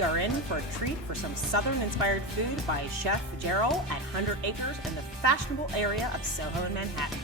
we are in for a treat for some Southern-inspired food by Chef Gerald at 100 Acres in the fashionable area of SoHo in Manhattan.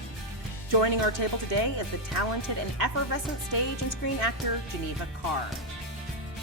Joining our table today is the talented and effervescent stage and screen actor Geneva Carr.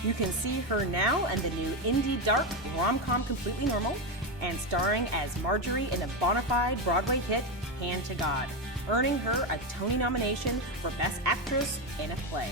You can see her now in the new indie dark rom-com Completely Normal and starring as Marjorie in the bona fide Broadway hit Hand to God, earning her a Tony nomination for Best Actress in a Play.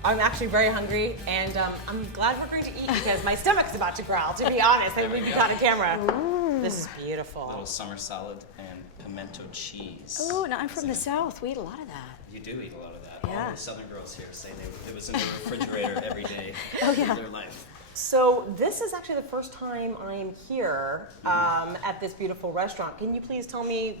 I'm actually very hungry, and I'm glad we're going to eat because my stomach is about to growl, to be honest. I mean, on camera. Ooh. This is beautiful. A little summer salad and pimento cheese. Oh, no, I'm from the South. We eat a lot of that. You do eat a lot of that. Yeah. All the Southern girls here say it was in the refrigerator every day of their life. So this is actually the first time I'm here at this beautiful restaurant. Can you please tell me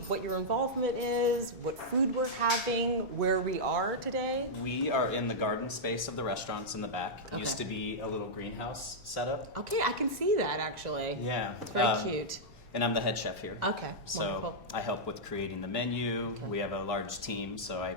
what your involvement is, what food we're having, where we are today? We are in the garden space of the restaurants in the back. It used to be a little greenhouse setup. Okay, I can see that actually. Yeah. It's very cute. And I'm the head chef here. Okay, So wonderful. I help with creating the menu. Okay. We have a large team, so I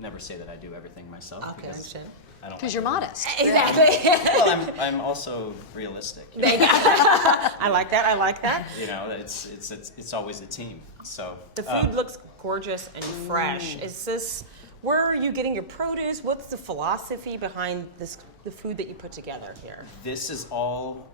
never say that I do everything myself. Okay, I understand. Because you're modest. Exactly. Well, I'm also realistic. I like that. I like that. You know, it's always a team. So the food looks gorgeous and fresh. Is this where are you getting your produce? What's the philosophy behind the food that you put together here? This is all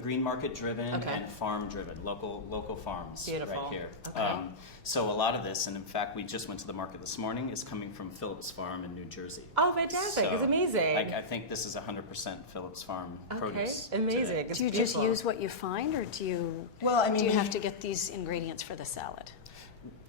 green market driven Okay. and farm driven, local farms. Beautiful. Right here. Okay. So a lot of this, and in fact, we just went to the market this morning, is coming from Phillips Farm in New Jersey. Oh, fantastic! It's amazing. I think this is 100% Phillips Farm produce. Okay, amazing. Do you just use what you find, or do you? Well, I mean, do you have to get these ingredients for the salad?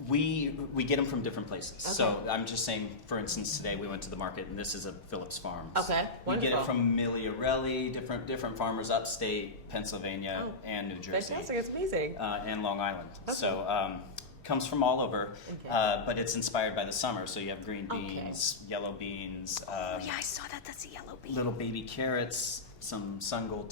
We get them from different places. Okay. So I'm just saying, for instance, today we went to the market, and this is a Phillips Farm. Okay, We get wonderful. it from Miliarelli, different farmers upstate Pennsylvania and New Jersey. Fantastic! It's amazing. And Long Island. Okay. So comes from all over, Okay. but it's inspired by the summer. So you have green beans, yellow beans, Oh yeah, I saw that. That's a yellow bean. little baby carrots, some sun-gold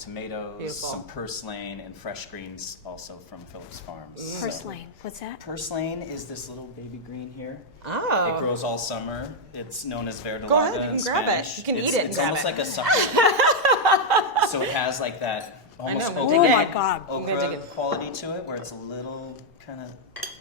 tomatoes, Beautiful. some purslane, and fresh greens also from Phillips Farms. Purslane. What's that? Purslane is this little baby green here. Oh. It grows all summer. It's known as verdolaga Go ahead, you in can grab it. Spanish. You can eat It's it and It's grab almost it. like a supplement. So it has like that almost I'm gonna dig Oh my it. God. I'm gonna okra dig it. quality to it, where it's a little kind of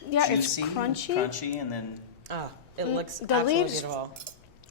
Yeah, juicy, it's crunchy. and then Oh, it looks the absolutely leaves beautiful.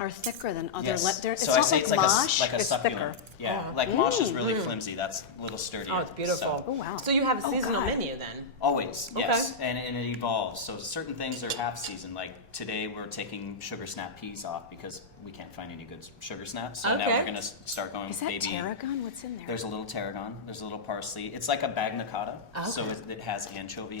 Are thicker than other. yes. It's So I not say like it's mosh. like a it's succulent. thicker. Yeah, Oh. like mosh is really flimsy. That's a little sturdier. Oh, it's beautiful. So, Oh, wow. So you have a Oh, seasonal God. menu then? always, yes, Okay. and it evolves. So certain things are half season. Like today, we're taking sugar snap peas off because we can't find any good sugar snaps. So now Okay. we're gonna start going Is with that baby. tarragon? What's in there? There's a little tarragon. There's a little parsley. It's like a bagna cotta. So it has anchovy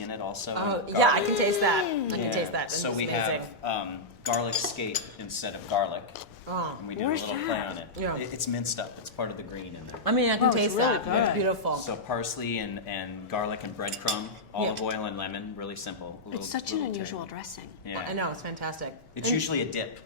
in it also. Oh, and yeah, I can taste that. I can Yeah. taste that. So It's we amazing. have garlic scape instead of garlic. Oh. And we do Where's a little that? play on it. Yeah. It's minced up. It's part of the green in there. I mean, I can Oh, it's taste really that. good. It's beautiful. So parsley and garlic and breadcrumb, olive oil and lemon, really simple. It's such an little unusual tangy. dressing. Yeah. I know, it's fantastic. It's usually a dip.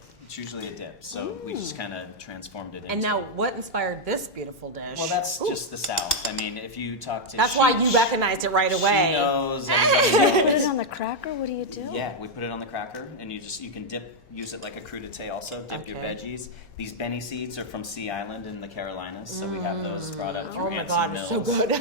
So we just kind of transformed it into. And now, what inspired this beautiful dish? Well, that's just the South. I mean, if you talk to That's why you recognized it right away. She knows. You Everybody put it knows. on the cracker. What do you do? Yeah, we put it on the cracker, and you can use it like a crudité also. Dip your Okay. veggies. These Benny seeds are from Sea Island in the Carolinas, so we have those brought up through Oh my Anson God, it's so Mills. good.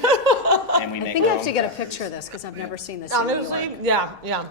And we make I think I our have to own get a crackers. picture of this because I've never seen this in New Honestly, York. yeah.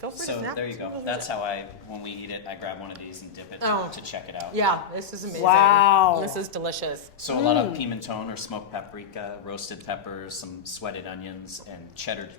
Feel free to So snap. there you go. That's how when we eat it, I grab one of these and dip it to check it out. Yeah, this is amazing. Wow. This is delicious. So a lot of pimentone or smoked paprika, roasted peppers, some sweated onions, and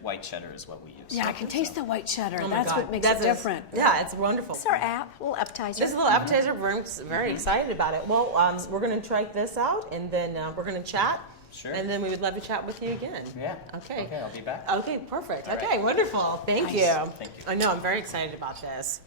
white cheddar is what we use. Yeah, I can taste the white cheddar. Oh my That's God. what makes That's it different. Yeah, it's wonderful. This is our app, little appetizer. This is a little appetizer. We're very excited about it. Well, we're going to try this out, and then we're going to chat. Sure. And then we would love to chat with you again. Yeah. Okay. Okay, I'll be back. Okay, perfect. All Okay, right. wonderful. Thank Nice. you. Thank you. I know, I'm very excited about this.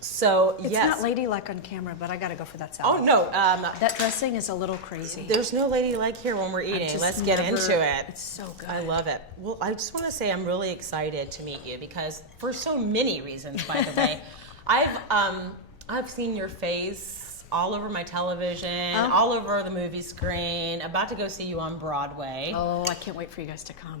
So, It's yes. not ladylike on camera, but I got to go for that Oh, salad. no. That dressing is a little crazy. There's no ladylike here when we're I've eating. just Let's get never- into it. It's so good. I love it. Well, I just want to say I'm really excited to meet you because for so many reasons, by the way. I've seen your face all over my television, all over the movie screen, about to go see you on Broadway. Oh, I can't wait for you guys to come.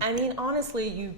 I mean, honestly,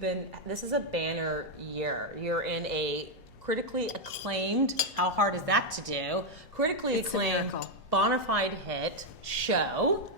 this is a banner year. You're in a critically acclaimed, how hard is that to do? Critically It's a acclaimed, miracle. bona fide hit show.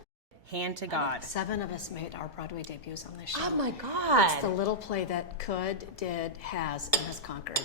Hand to God. 7 of us made our Broadway debuts on this show. Oh my God. It's the little play that could, did, has, and has conquered.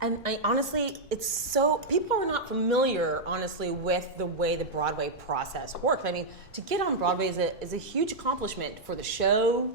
And honestly, it's so, people are not familiar, honestly, with the way the Broadway process works. I mean, to get on Broadway is a huge accomplishment for the show,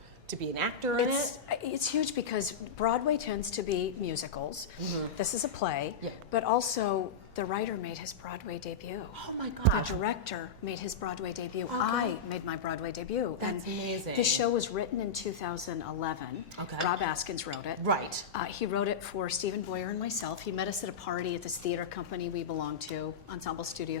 to be an actor in it. It's huge because Broadway tends to be musicals. This is a play, Yeah. but also the writer made his Broadway debut. Oh my gosh. The director made his Broadway debut. I made my Broadway debut. That's amazing. The show was written in 2011. Okay. Rob Askins wrote it. Right. He wrote it for Stephen Boyer and myself. He met us at a party at this theater company we belong to, Ensemble Studio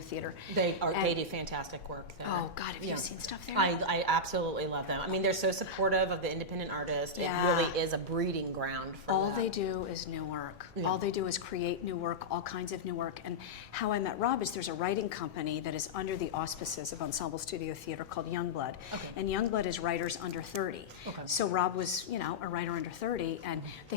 Theater. They do fantastic work there. Oh God, have you seen stuff there? I absolutely love them. I mean, they're so supportive of the independent artist. Yeah. It really is a breeding ground for All that. they do is new work. All they do is create new work, all kinds of new work. And how I met Rob is there's a writing company that is under the auspices of Ensemble Studio Theater called Youngblood. Okay. And Youngblood is writers under 30. Okay. So Rob was, a writer under 30, and they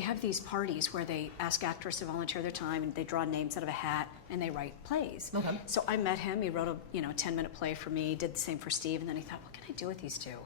have these parties where they ask actors to volunteer their time, and they draw names out of a hat, and they write plays. Okay. So I met him. He wrote a 10-minute play for me, did the same for Steve, and then he thought, what can I do with these two?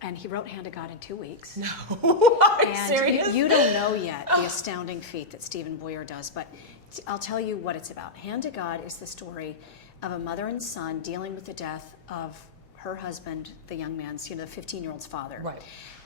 And he wrote Hand to God in 2 weeks. No. Are you And serious? you don't know yet the astounding feat that Stephen Boyer does, but I'll tell you what it's about. Hand to God is the story of a mother and son dealing with the death of her husband, the young man's, the 15-year-old's father. Right.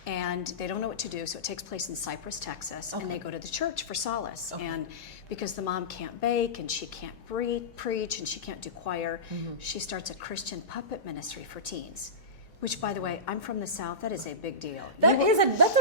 And they don't know what to do, so it takes place in Cypress, Texas, and they go to the church for solace. Okay. And because the mom can't bake, and she can't preach, and she can't do choir, she starts a Christian puppet ministry for teens. Which, by the way, I'm from the South. That is a big deal. That is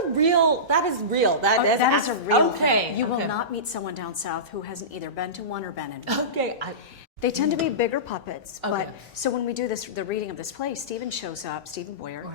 real. That is real. That That is a real okay. thing. You will not meet someone down south who hasn't either been to one or been in one. Okay. They tend to be bigger puppets, Okay. but so when we do the reading of this play, Stephen shows up, Stephen Boyer,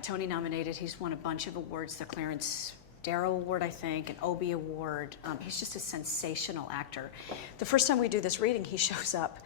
Tony nominated. He's won a bunch of awards, the Clarence Darrow Award, I think, an Obie Award. He's just a sensational actor. The first time we do this reading, he shows up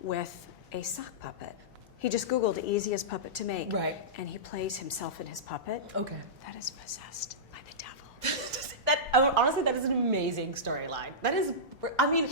with a sock puppet. He just Googled the easiest puppet to make. Right. And he plays himself in his puppet. Okay. That is possessed by the devil. Honestly, that is an amazing storyline. That is, I mean,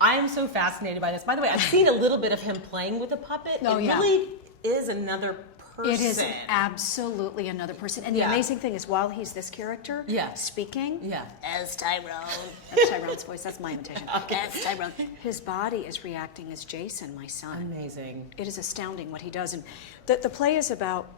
I am so fascinated by this. By the way, I've seen a little bit of him playing with a puppet. Oh, it yeah. really is another person. It is absolutely another person. And the Yeah. amazing thing is while he's this character Yeah. speaking, Yeah. as Tyrone, that's Tyrone's voice, that's my imitation, as Tyrone, his body is reacting as Jason, my son. Amazing. It is astounding what he does. And the play is about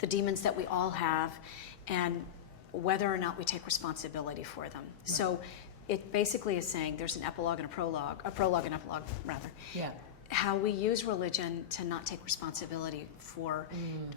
the demons that we all have and whether or not we take responsibility for them. Right. So it basically is saying there's an epilogue and a prologue and epilogue rather. Yeah. How we use religion to not take responsibility for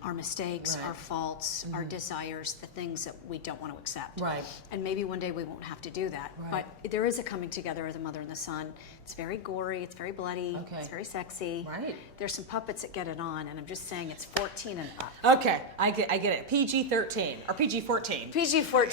our mistakes, Right. our faults, our desires, the things that we don't want to accept. Right. And maybe one day we won't have to do that. Right. But there is a coming together of the mother and the son. It's very gory, it's very bloody, Okay. it's very sexy. Right. There's some puppets that get it on, and I'm just saying it's 14 and up. Okay, I get it. PG-13 or PG-14. PG-14.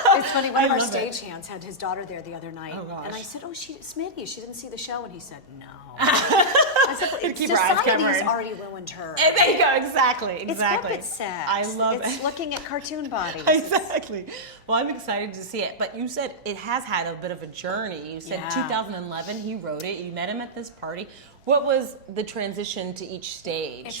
It's funny, one of our love it. stagehands had his daughter there the other night. Oh, gosh. And I said, Smitty, she didn't see the show. And he said, no. I said, well, Keep her eyes society has covered. already ruined her. There you go. Exactly. It's puppet sex. I love it's it. looking at cartoon bodies. Exactly. Well, I'm excited to see it. But you said it has had a bit of a journey. You said Yeah. 2011 he wrote it. You met him at this party. What was the transition to each stage? It's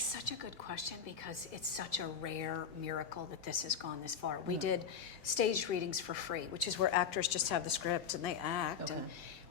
such a good question because it's such a rare miracle that this has gone this far. We did stage readings for free, which is where actors just have the script and they act. Okay. And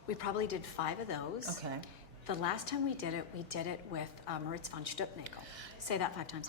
we probably did 5 of those. Okay. The last time we did it with Moritz von Stucknagel. Say that 5 times.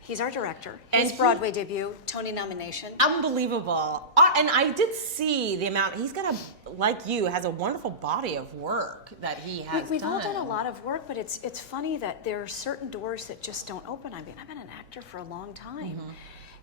He's our director. And His he- Broadway debut, Tony nomination. Unbelievable. And I did see the amount, he's got like you, has a wonderful body of work that he has We've done. all done a lot of work, but it's funny that there are certain doors that just don't open. I mean, I've been an actor for a long time.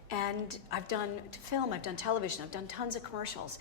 And I've done film, I've done television, I've done tons of commercials.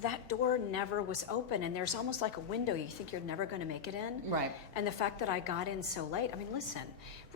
That door never was open, and there's almost like a window you think you're never going to make it in. Right. And the fact that I got in so late, I mean, listen,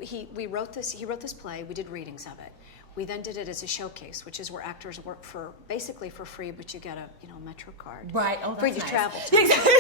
he wrote this play, we did readings of it. We then did it as a showcase, which is where actors work for basically for free, but you get a Metro card. Right. Oh, For that's your nice. travel.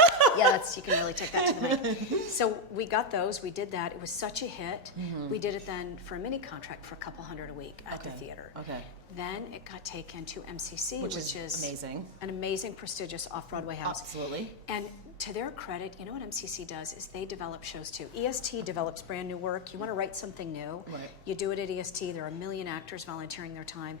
Yeah, you can really take that to the bank. So we got those, we did that. It was such a hit. We did it then for a mini contract for a couple $100 a week at the theater. Okay. Then it got taken to MCC, Which which is amazing. an amazing, prestigious off-Broadway house. Absolutely. And to their credit, you know what MCC does is they develop shows too. EST develops brand new work. You want to write something new, Right. you do it at EST. There are a million actors volunteering their time.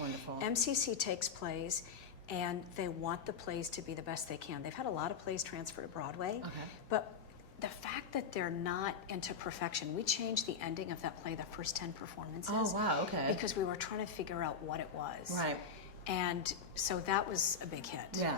Wonderful. MCC takes plays, and they want the plays to be the best they can. They've had a lot of plays transfer to Broadway, but the fact that they're not into perfection, we changed the ending of that play, the first 10 performances. Oh, wow, okay. Because we were trying to figure out what it was. Right. And so that was a big hit. Yeah.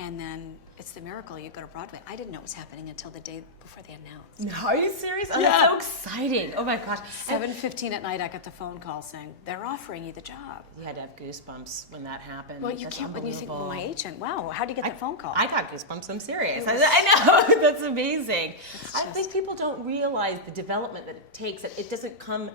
And then it's the miracle, you go to Broadway. I didn't know it was happening until the day before they announced. No, are you serious? Oh, Yeah. that's so exciting. Oh my gosh. 7:15 at night, I got the phone call saying, they're offering you the job. You had to have goosebumps when that happened. Well, you That's can't, when you think, well, unbelievable. my agent, wow, how do you get that phone call? I got goosebumps. I'm serious. It was- I know. That's amazing. I just- think people don't realize the development that it takes. That it doesn't come.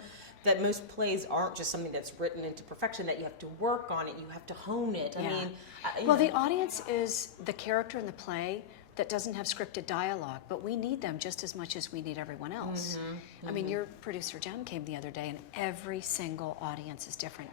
That most plays aren't just something that's written into perfection. That you have to work on it. You have to hone it. I Yeah. mean, you Well, know. the audience is the character in the play that doesn't have scripted dialogue, but we need them just as much as we need everyone else. I mean, your producer, Jen, came the other day, and every single audience is different.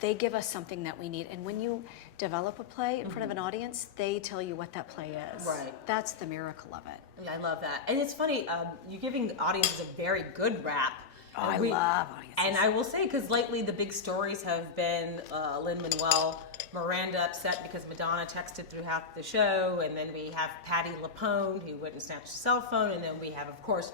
They give us something that we need, and when you develop a play in front of an audience, they tell you what that play is. Right. That's the miracle of it. Yeah, I love that. And it's funny, you're giving audiences a very good rap. Oh, I love audiences. And I will say, because lately the big stories have been Lin-Manuel Miranda upset because Madonna texted throughout the show, and then we have Patti LuPone who went and snatched a cell phone, and then we have, of course,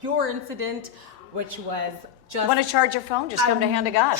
your incident, which was just... Want to charge your phone? Just come to Hand of God.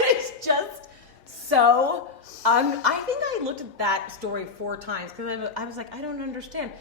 It's just so... I think I looked at that story 4 times because I was like, I don't understand.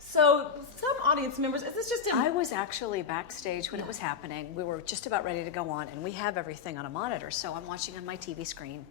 So some audience members, is this just in... I was actually backstage when it was happening. We were just about ready to go on, and we have everything on a monitor, so I'm watching on my TV screen.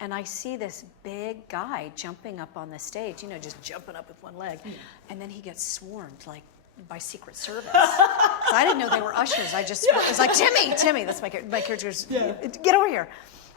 And I see this big guy jumping up on the stage, you know, just jumping up with one leg. And then he gets swarmed, like, by Secret Service. 'Cause I didn't know they were ushers. I just was like, Timmy, that's my character's, get over here.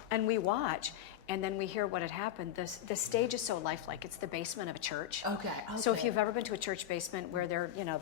And we watch. And then we hear what had happened. The stage is so lifelike. It's the basement of a church. Okay. So if you've ever been to a church basement where there, you know,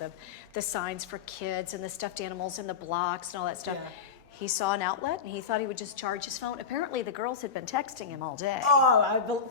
the signs for kids and the stuffed animals and the blocks and all that stuff, Yeah. he saw an outlet and he thought he would just charge his phone. Apparently the girls had been texting him all day.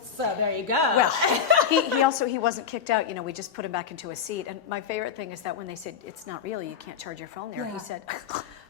So there you go. Well, he wasn't kicked out. You know, we just put him back into a seat. And my favorite thing is that when they said, it's not real, you can't charge your phone there, he said,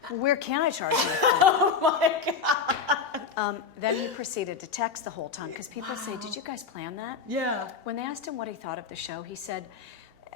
where can I charge my phone? Oh my God. Then he proceeded to text the whole time because people say, did you guys plan that? Yeah. When they asked him what he thought of the show, he said,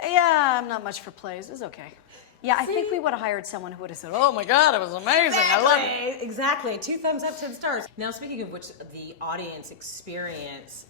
yeah, I'm not much for plays. It was okay. Yeah, I think we would have hired someone who would have said, oh my God, it was amazing. I love it. Exactly. 2 thumbs up, 10 stars. Now, speaking of which, the audience experience,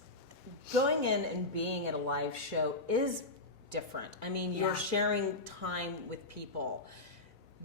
going in and being at a live show is different. I mean, you're sharing time with people.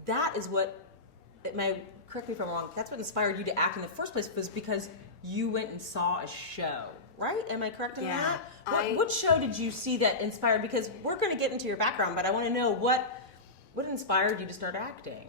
That is what, correct me if I'm wrong, that's what inspired you to act in the first place, was because you went and saw a show, right? Am I correct in Yeah, that? What show did you see that inspired? Because we're going to get into your background, but I want to know what inspired you to start acting?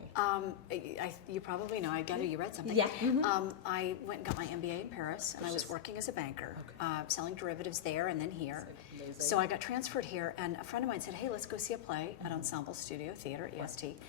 You probably know. I gather you read something. Yeah. I went and got my MBA in Paris, and I was working as a banker, selling derivatives there and then here. Amazing. So I got transferred here, and a friend of mine said, hey, let's go see a play at Ensemble Studio Theater, EST.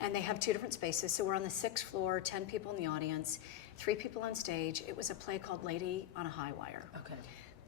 And they have 2 different spaces. So we're on the 6th floor, 10 people in the audience, 3 people on stage. It was a play called Lady on a High Wire. Okay.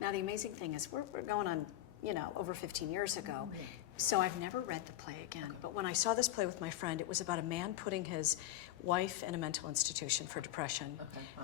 Now, the amazing thing is we're going on, you know, over 15 years ago. So I've never read the play again. But when I saw this play with my friend, it was about a man putting his wife in a mental institution for depression.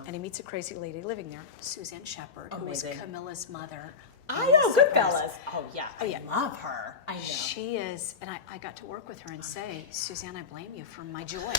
And he meets a crazy lady living there, Suzanne Shepherd, who is Amazing. Camilla's mother. I know, Goodfellas. Oh, yeah. yeah. I love her. I know. She is, and I got to work with her and say, Suzanne, I blame you for my joy.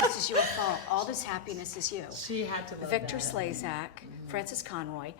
This is your fault. All this happiness is you. She had to love Victor that. Slazak, Francis Conroy.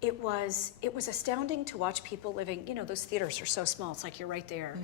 It was astounding to watch people living, you know, those theaters are so small, it's like you're right there.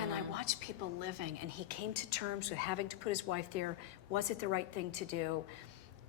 And I watched people living, and he came to terms with having to put his wife there. Was it the right thing to do?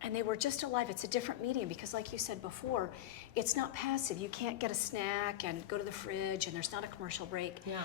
And they were just alive. It's a different medium because, like you said before, it's not passive. You can't get a snack and go to the fridge, and there's not a commercial break. Yeah.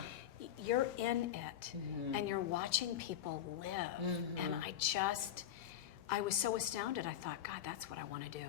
You're in it, and you're watching people live. And I was so astounded. I thought, God, that's what I want to do.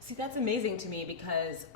See, that's amazing to me because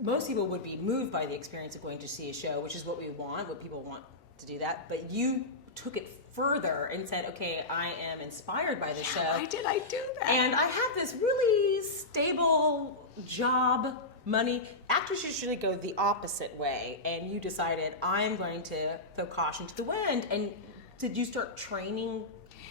most people would be moved by the experience of going to see a show, which is what we want, what people want to do that. But you took it further and said, okay, I am inspired by the show. Why did I do that? And I have this really stable job money. Actors usually go the opposite way, and you decided, I'm going to throw caution to the wind. And did you start training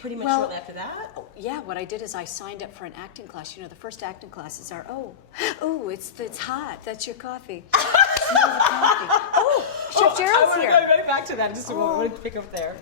pretty much shortly after that? Yeah, what I did is I signed up for an acting class. You know, the first acting classes are, it's hot. That's your coffee. Smell the coffee. Oh, Chef Gerald's here. I want to go back to that in just a moment. I want to pick up there.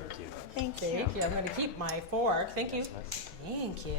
Thank you. Thank you. I'm going to keep my fork. Thank you. Thank you.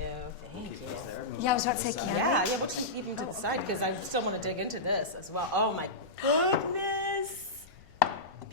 Thank you. Yeah, I was about to say candy. Yeah, we'll just keep them to the side because I still want to dig into this as well. Oh my goodness.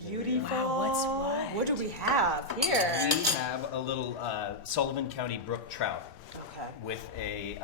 Beautiful. Wow, what's what? What do we have here? We have a little Sullivan County brook trout Okay. with a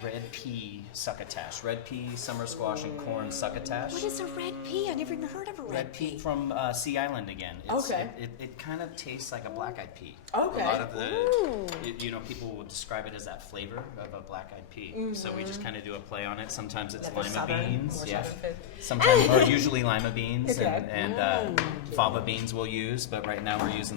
red pea succotash. Red pea, summer squash, and corn succotash. What is a red pea? I never even heard of a red pea. From Sea Island again. Okay. It kind of tastes like a black-eyed pea. Okay. A lot of the, people will describe it as that flavor of a black-eyed pea. So we just kind of do a play on it. Sometimes it's Like a lima southern- beans. more Yeah. southern food. Sometimes, or usually lima beans Okay. and fava beans we'll use. But right now we're using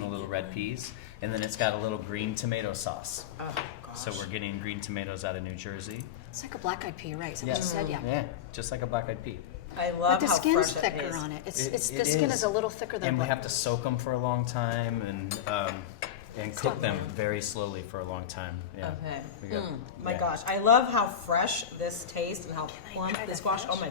the little red peas. And then it's got a little green tomato sauce. Oh, gosh. So we're getting green tomatoes out of New Jersey. It's like a black-eyed pea, right? Is that what you said? Yeah. Yeah, just like a black-eyed pea. I love But the how skin's fresh it thicker is. on it. It The skin is a little thicker than and we what? have to soak them for a long time and cook them very slowly for a long time. Yeah. Okay. We got- My yeah. gosh, I love how fresh this tastes and how plump try the the squash. fish? Oh my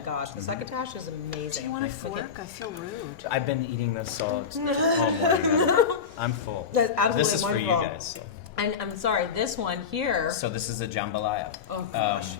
gosh, the succotash is amazing. Do you want a Okay. fork? I feel rude. I've been eating this all morning. I'm full. That's absolutely This is for you wonderful. guys. So. And I'm sorry, this one here. So this is a jambalaya. Oh, gosh.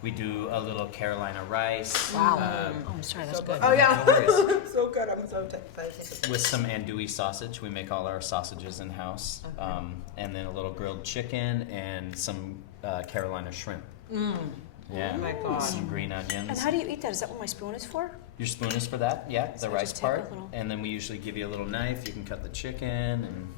We do a little Carolina rice. Wow. Oh, I'm sorry. That's good. Oh yeah, No worries. so good. I'm so excited. With some andouille sausage. We make all our sausages in house. Okay. And then a little grilled chicken and some Carolina shrimp. Yeah. Oh my with gosh. some green onions. And how do you eat that? Is that what my spoon is for? Your spoon is for that, yeah, the So rice just take a part. little- And then we usually give you a little knife. You can cut the chicken, and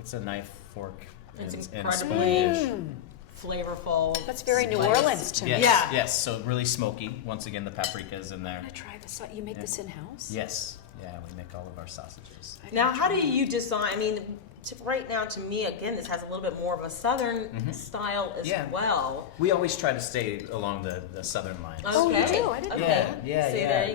it's a knife, fork, It's and incredibly spoon dish. flavorful. That's very New Spice. Orleans to Yes, me. Yeah. yes. So really smoky. Once again, the paprika's in there. I'm gonna try this. You make this in-house? Yes, yeah, we make all of our sausages. Now, how do you design? I mean, right now, to me, again, this has a little bit more of a southern style as Yeah. well. We always try to stay along the southern lines. Oh, you Okay. do? I didn't know Yeah, that. yeah, See, yeah. there you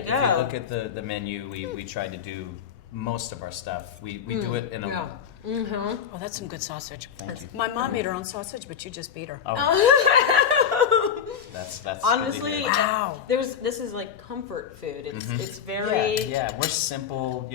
If go. you look at the menu, we try to do most of our stuff. We do it in a. Yeah. Oh, that's some good sausage. Thank you. My mom made her own sausage, but you just beat her. Oh. That's good to Honestly, hear. Wow. this is like comfort food. It's very Yeah, we're simple.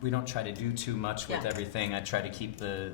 We don't try to do too much with Yeah. everything. I try to keep the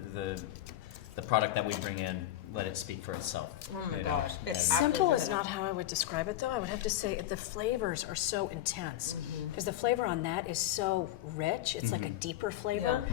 product that we bring in, let it speak for itself. Oh my you gosh, know, it's and- Simple is not how I would describe it, though. I would have to say the flavors are so intense because the flavor on that is so rich. It's like a deeper flavor,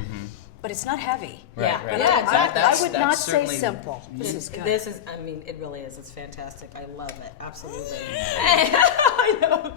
but it's not heavy. Right, Yeah. right. Yeah, exactly. I would not that's say certainly- simple. This is good. This is, I mean, it really is. It's fantastic. I love it. Absolutely. I know.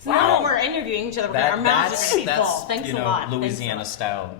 So now when we're interviewing each other, our mouths are going to be full. Thanks a lot. Louisiana style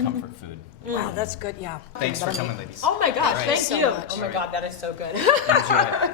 comfort food. Wow, that's good. Yeah. Thanks for coming, ladies. Oh my gosh, Right. thank so you. much. Oh my God, that is so good. Enjoy.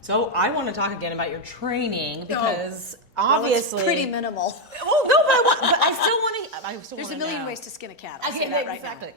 So I want to talk again about your training because obviously, Well, it's pretty minimal. Oh no, but I still want to. I still There's a want million know. ways to skin a cat. I'll Okay, say that right exactly.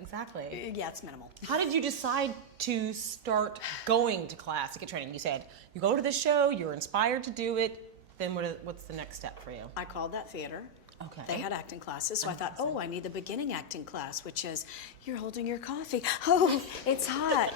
now. Yeah, it's minimal. How did you decide to start going to class to get training? You said you go to the show, you're inspired to do it. Then what's the next step for you? I called that theater. Okay. They had acting classes, so I thought, oh, I need the beginning acting class, which is you're holding your coffee. Oh, it's hot.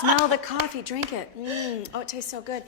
Smell the coffee, drink it. Oh, it tastes so good.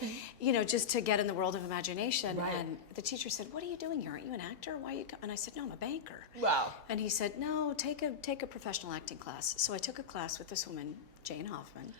Just to get in the world of imagination. Right. And the teacher said, what are you doing here? Aren't you an actor? Why are you? And I said, no, I'm a banker. Wow. And he said, no, take a professional acting class. So I took a class with this woman, Jane Hoffman.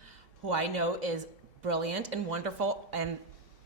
Who I know is brilliant and wonderful, and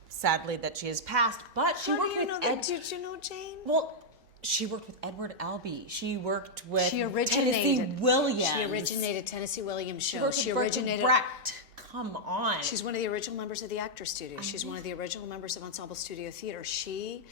sadly that she has passed. But she worked with Did you know Jane? Well, she worked with Edward Albee. She worked with She Tennessee originated Williams. She originated Tennessee Williams She show. worked She with Bertolt originated. Brecht. Come on. She's one of the original members of the Actors Studio. She's one of the original members of Ensemble Studio Theater. She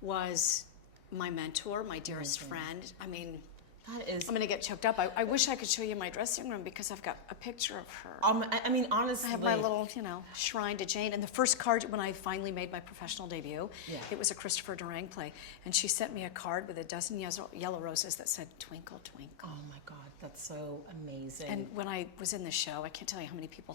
was my mentor, my dearest friend. I mean, that is. I'm going to get choked up. I wish I could show you my dressing room because I've got a picture of her. I mean, honestly. I have my little, shrine to Jane. And the first card, when I finally made my professional debut, it was a Christopher Durang play. And she sent me a card with a dozen yellow roses that said, "Twinkle, twinkle." Oh my God, that's so amazing. And when I was in the show, I can't tell you how many people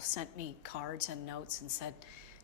sent me cards and notes and said,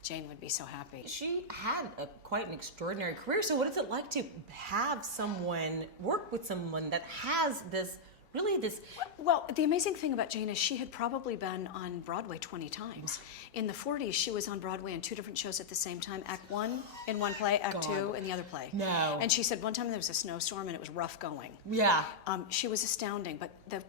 Jane would be so happy. She had quite an extraordinary career. So what is it like to have someone, work with someone that has this, really this... Well, the amazing thing about Jane is she had probably been on Broadway 20 times. In the 40s, she was on Broadway in 2 different shows at the same time. Act 1 in one play, Act 2 in the other play. No. And she said one time there was a snowstorm and it was rough going. Yeah. She was astounding. But the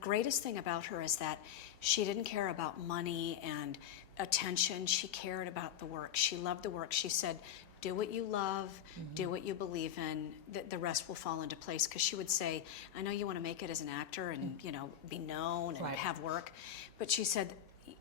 greatest thing about her is that she didn't care about money and attention. She cared about the work. She loved the work. She said, do what you love, do what you believe in, the rest will fall into place. Because she would say, I know you want to make it as an actor and, you know, be known and have work. But she said,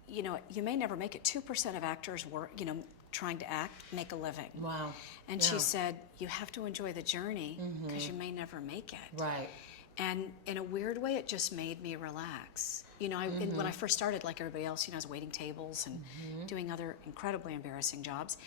you know, you may never make it. 2% of actors work, you know, trying to act, make a living. Wow. And she said, you have to enjoy the journey because you may never make it. Right. And in a weird way, it just made me relax. You know, when I first started, like everybody else, you know, I was waiting tables and doing other incredibly embarrassing jobs.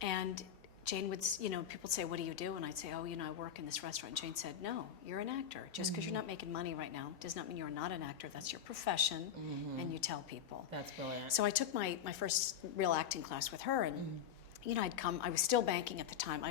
And Jane would, you know, people would say, what do you do? And I'd say, oh, you know, I work in this restaurant. And Jane said, no, you're an actor. Just because you're not making money right now does not mean you're not an actor. That's your profession, and you tell people. That's brilliant. So I took my first real acting class with her, and you know, I was still banking at the time.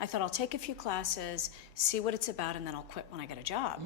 I thought I'll take a few classes, see what it's about, and then I'll quit when I get a job.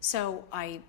So I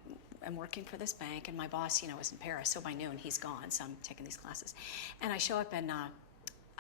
am working for this bank, and my boss, you know, is in Paris, so by noon he's gone, so I'm taking these classes. And I show up, and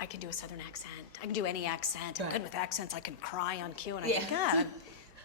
I can do a Southern accent. I can do any accent. I'm good with accents. I can cry on cue, and I think, God,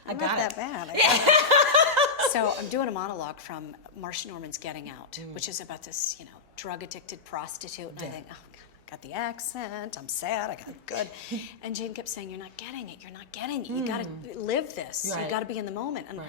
I'm not that bad. So I'm doing a monologue from Marcia Norman's Getting Out, which is about this, you know, drug-addicted prostitute, and I think, oh, God, I got the accent, I'm sad, I got it good. And Jane kept saying, you're not getting it, you're not getting it. You gotta live this. You gotta be in the moment. And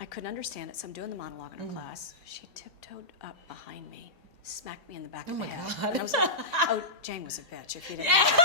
I couldn't understand it, so I'm doing the monologue in her class. She tiptoed up behind me, smacked me in the back of the head. God. And I was like, oh, Jane was a bitch, if you didn't know.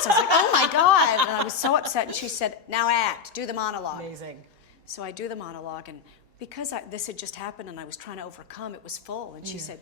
So I was like, oh my God. And I was so upset, and she said, now act, do the monologue. Amazing. So I do the monologue, and because this had just happened and I was trying to overcome, it was full. And she said,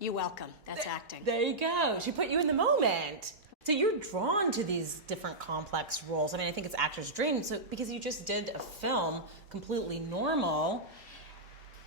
you're welcome, that's acting. There you go. She put you in the moment. So you're drawn to these different complex roles. I mean, I think it's actor's dream. So because you just did a film, Completely Normal.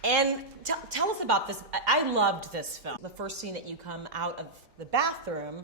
And tell us about this. I loved this film. The first scene that you come out of the bathroom,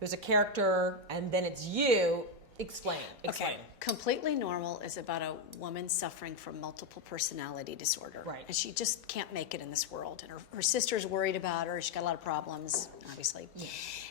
there's a character, and then it's you. Explain. Okay. Completely Normal is about a woman suffering from multiple personality disorder. Right. And she just can't make it in this world. And her sister's worried about her. She's got a lot of problems, obviously. Yeah.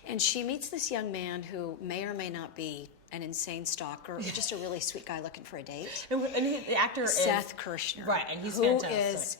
And she meets this young man who may or may not be an insane stalker or just a really sweet guy looking for a date. And the actor is Seth Kirshner. Right, and he's who fantastic.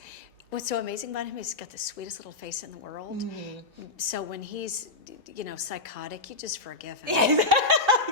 What's so amazing about him is he's got the sweetest little face in the world. So when he's, you know, psychotic, you just forgive him.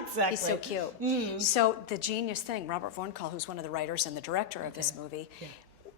Exactly. He's so cute. So the genius thing, Robert Vornkahl, who's one of the writers and the director of this movie,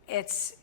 it's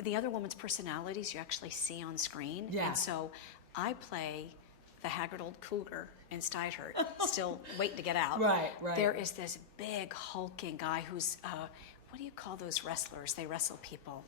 the other woman's personalities you actually see on screen. Yeah. And so I play the haggard old cougar in Steidhurt, still waiting to get out. Right. There is this big hulking guy who's, what do you call those wrestlers? They wrestle people.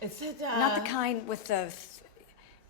Is it, Not the kind with the,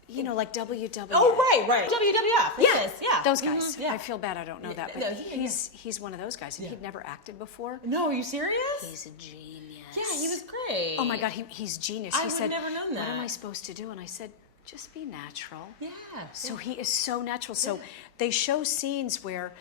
you know, like WWF. Oh, right. WWF. Yeah, yeah. those guys. Mm-hmm. Yeah. I feel bad I don't know that, but No, he's one of those guys, and he'd never acted before. No, are you serious? He's a genius. Yeah, he was great. Oh my God, he's genius. I He said, never known that. what am I supposed to do? And I said, just be natural. Yeah. So he is so natural. So they show scenes where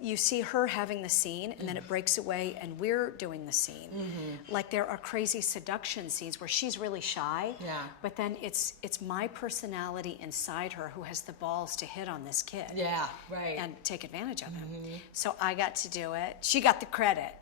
you see her having the scene, and then it breaks away, and we're doing the scene. Like there are crazy seduction scenes where she's really shy, but then it's my personality inside her who has the balls to hit on this kid. Yeah, right. And take advantage of him. So I got to do it. She got the credit.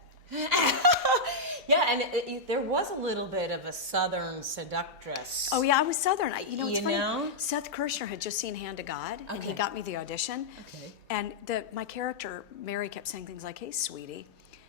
Yeah, and there was a little bit of a Southern seductress. Oh yeah, I was Southern. It's You funny. know? Seth Kirshner had just seen Hand to God, and he Okay. got me the audition. Okay. And my character, Mary, kept saying things like, hey, sweetie.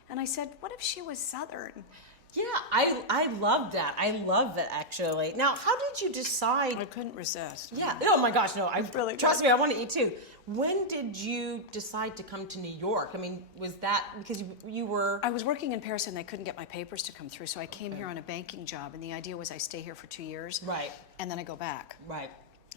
And I said, what if she was Southern? Yeah, I love that. I love it, actually. Now, how did you decide? I couldn't resist. Yeah. Oh my gosh, no. I really trust me. I want to eat too. When did you decide to come to New York? I mean, was that because you were? I was working in Paris, and they couldn't get my papers to come through, so I came here on a banking job, and the idea was I stay here for 2 years. Right. And then I go back. Right.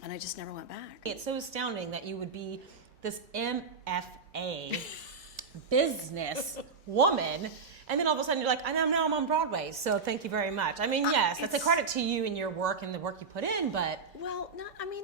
And I just never went back. It's so astounding that you would be this MFA business woman And then all of a sudden you're like, and now I'm on Broadway, so thank you very much. I mean, yes, it's a credit to you and your work and the work you put in, but... Well,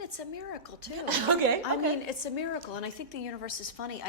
it's a miracle, too. Okay. I mean, it's a miracle, and I think the universe is funny.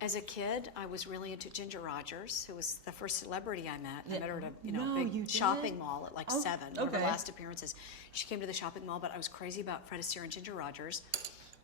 As a kid, I was really into Ginger Rogers, who was the first celebrity I met. I met her at a big shopping mall at 7, one of her last appearances. She came to the shopping mall, but I was crazy about Fred Astaire and Ginger Rogers.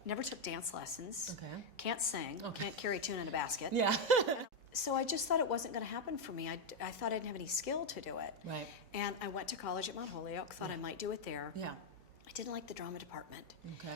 Never took dance lessons. Okay. Can't sing. Okay. Can't carry tune in a basket. Yeah. So I just thought it wasn't going to happen for me. I thought I didn't have any skill to do it. Right. And I went to college at Mount Holyoke, thought I might do it there. Yeah. I didn't like the drama department. Okay.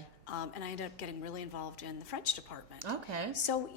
And I ended up getting really involved in the French department. Okay. So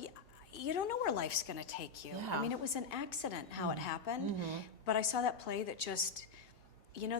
you don't know where life's going to take you. Yeah. I mean, it was an accident how it happened. But I saw that play that just,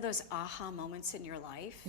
those aha moments in your life.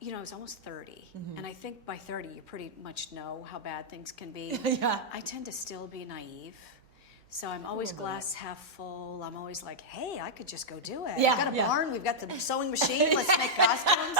I was almost 30. And I think by 30, you pretty much know how bad things can be. Yeah. I tend to still be naive. So I'm always glass half full. I'm always like, hey, I could just go do it. Yeah, We've got a barn. We've got the sewing machine. Let's make costumes.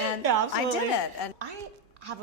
And I did it. And I have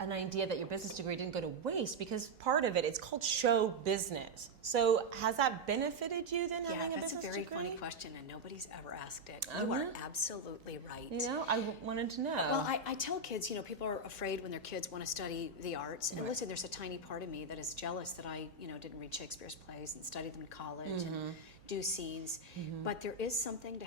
an idea that your business degree didn't go to waste because part of it's called show business. So has that benefited you then having a business degree? That's a very funny question, and nobody's ever asked it. You are absolutely right. I wanted to know. Well, I tell kids, people are afraid when their kids want to study the arts. And listen, there's a tiny part of me that is jealous that I, didn't read Shakespeare's plays and study them in college and do scenes. But there is something to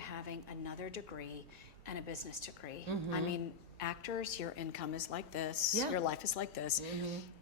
having another degree and a business degree. I mean, actors, your income is like this, your life is like this.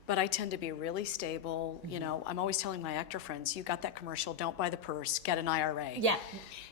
But I tend to be really stable. I'm always telling my actor friends, you got that commercial, don't buy the purse, get an IRA. Yeah.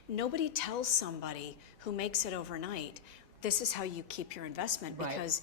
Nobody tells somebody who makes it overnight, this is how you keep your investment, because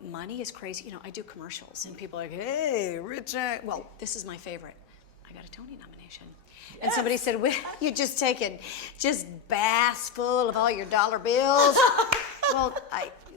money is crazy. I do commercials and people are like, hey, Richard. Well, this is my favorite. I got a Tony nomination. And somebody said, well, you just taken baths full of all your dollar bills. Well,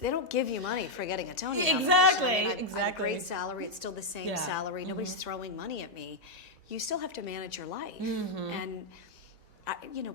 they don't give you money for getting a Tony nomination. Exactly. I have a great salary. It's still the same salary. Nobody's throwing money at me. You still have to manage your life. And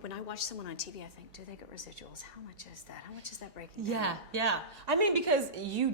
when I watch someone on TV, I think, do they get residuals? How much is that? How much is that breaking down? Yeah. I mean, because you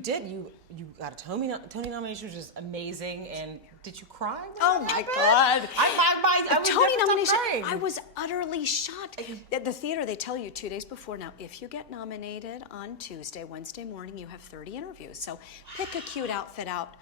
got a Tony nomination, which is amazing. And did you cry? Oh my God! I was Tony never nomination. crying. I was utterly shocked. At the theater, they tell you 2 days before. Now, if you get nominated on Tuesday, Wednesday morning, you have 30 interviews. So pick a cute outfit out,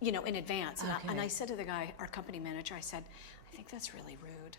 in advance. And I said to the guy, our company manager, I said, I think that's really rude.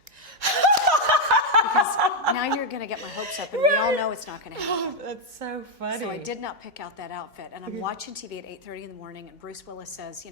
Because now you're going to get my hopes up, and we all know it's not going to happen. Oh, that's so funny. So I did not pick out that outfit. And I'm watching TV at 8:30 in the morning, and Bruce Willis says,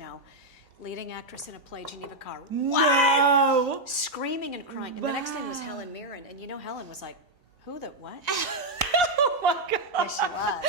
leading actress in a play, Geneva Carr. Wow! Screaming and crying. And the next thing was Helen Mirren. And Helen was like, who the what? Oh my God. Yes, she was.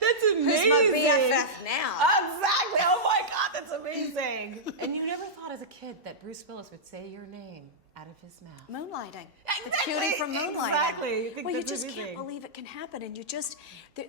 That's amazing. Who's my BFF now? Exactly. Oh my God, that's amazing. And you never thought as a kid that Bruce Willis would say your name out of his mouth. Moonlighting. Exactly. The cutie from Moonlighting. Exactly. Well, you just can't believe it can happen. And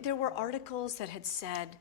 there were articles that had said,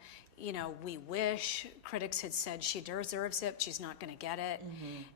we wish. Critics had said she deserves it. She's not going to get it.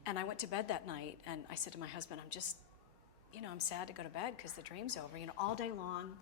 And I went to bed that night, and I said to my husband, I'm sad to go to bed because the dream's over. All day long,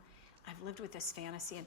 I've lived with this fantasy, and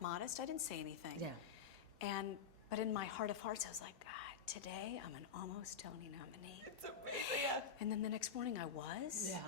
modest. I didn't say anything. Yeah. But in my heart of hearts, I was like, God, today I'm an almost Tony nominee. It's amazing. Yeah. And then the next morning I was. Yeah.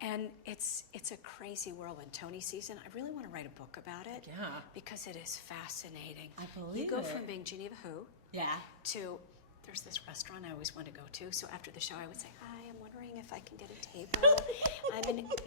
And it's a crazy whirl in Tony season. I really want to write a book about it. Yeah. Because it is fascinating. I believe You go it. from being Geneva Who. Yeah. To there's this restaurant I always want to go to. So after the show, I would say, hi, I'm wondering if I can get a table.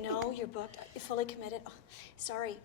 No, you're booked. Fully committed. Oh, sorry.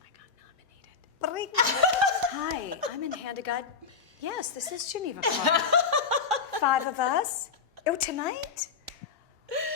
I got nominated. Hi, I'm in Hand of God. Yes, this is Geneva Carr. 5 of us. Oh, tonight?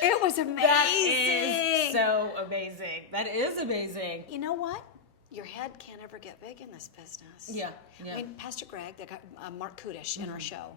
It was amazing. That is so amazing. That is amazing. You know what? Your head can't ever get big in this business. Yeah. I mean, Pastor Greg, that got Mark Kudish in our show,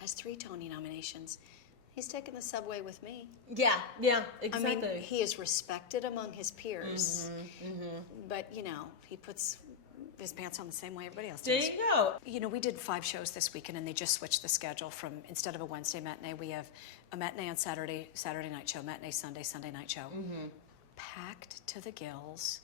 has 3 Tony nominations. He's taken the subway with me. Yeah, exactly. I mean, he is respected among his peers. But, he puts his pants on the same way everybody else does. There you go. We did 5 shows this weekend, and they just switched the schedule from, instead of a Wednesday matinee, we have a matinee on Saturday night show, matinee Sunday night show. Packed to the gills,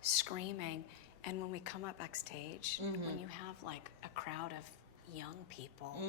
screaming. And when we come up backstage, when you have like a crowd of young people,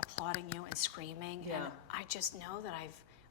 applauding you and screaming. Yeah. And I just know that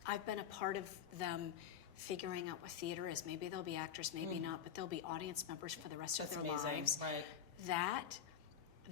I've been a part of them figuring out what theater is. Maybe they'll be actors, maybe not, but they'll be audience members for the rest of their amazing. lives. Right.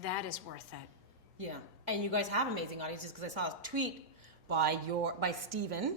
That is worth it. Yeah, and you guys have amazing audiences because I saw a tweet by Steven,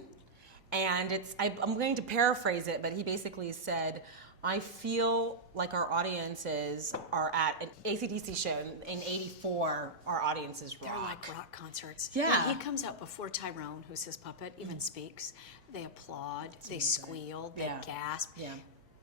and I'm going to paraphrase it, but he basically said, I feel like our audiences are at an ACDC show in '84. Our audiences rock. They're like rock concerts. Yeah. When he comes out before Tyrone, who's his puppet, even speaks, they applaud, they squeal, they gasp. Yeah.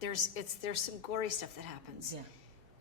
There's some gory stuff that happens. Yeah.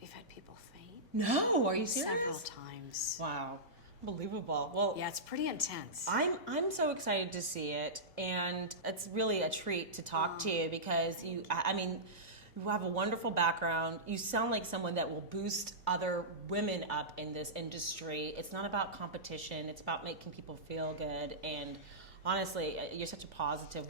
We've had people faint. No, are you serious? Several times. Wow, unbelievable. Well, Yeah, it's pretty intense. I'm so excited to see it, and it's really a treat to talk to you because you have a wonderful background. You sound like someone that will boost other women up in this industry. It's not about competition. It's about making people feel good. And honestly, you're such a positive,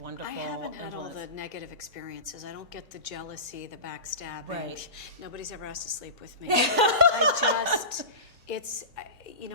wonderful I haven't had all influence. the negative experiences. I don't get the jealousy, the backstabbing. Right. Nobody's ever asked to sleep with me.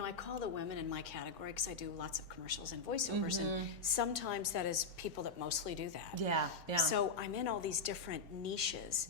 I call the women in my category because I do lots of commercials and voiceovers, and sometimes that is people that mostly do that. Yeah, yeah. So I'm in all these different niches,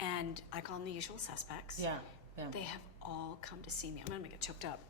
and I call them the usual suspects. Yeah, yeah. They have all come to see me. I'm gonna get choked up.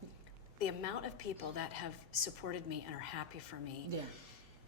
The amount of people that have supported me and are happy for me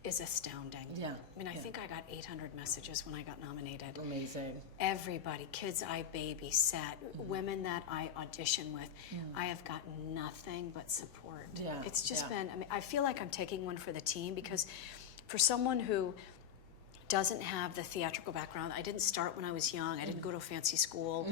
is astounding. Yeah, I mean, I think I got 800 messages when I got nominated. Amazing. Everybody, kids I babysat, women that I audition with, I have gotten nothing but support. Yeah, It's just yeah. been, I feel like I'm taking one for the team because for someone who doesn't have the theatrical background, I didn't start when I was young, I didn't go to a fancy school.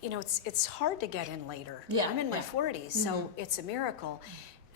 You know, it's hard to get in later. Yeah, I'm in my yeah. 40s, so it's a miracle.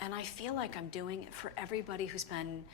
And I feel like I'm doing it for everybody who's been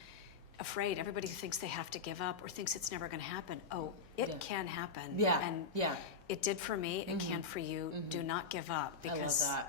afraid, everybody who thinks they have to give up or thinks it's never going to happen. Oh, it can happen. Yeah, And yeah. it did for me, it can for you. Do not give up because I love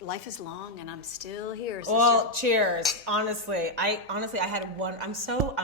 that. life is long and I'm still here, sister. Well, cheers. Honestly, I had one. I'm so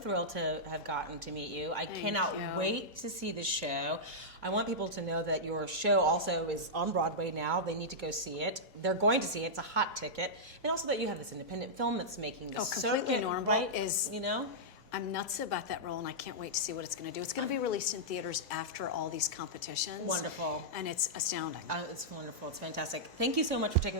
thrilled to have gotten to meet you. I cannot you. wait to see the show. I want people to know that your show also is on Broadway now. They need to go see it. They're going to see it. It's a hot ticket, and also that you have this independent film that's making the Completely circuit, Normal right? is, you know. I'm nuts about that role and I can't wait to see what it's going to do. It's going to be released in theaters after all these competitions. Wonderful. And it's astounding. It's wonderful. It's fantastic. Thank you so much for taking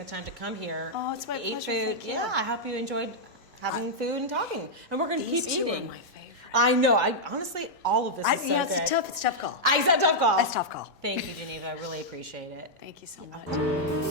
the time to come here. Oh, it's my Eat pleasure. food. Thank you. Yeah, I hope you enjoyed having food and talking. And we're going to keep These two eating. are my favorite. I know. Honestly, all of this is so Yeah, good. it's a tough call. It's a tough call. It's a tough call. Thank you, Geneva. I really appreciate it. Thank you so much.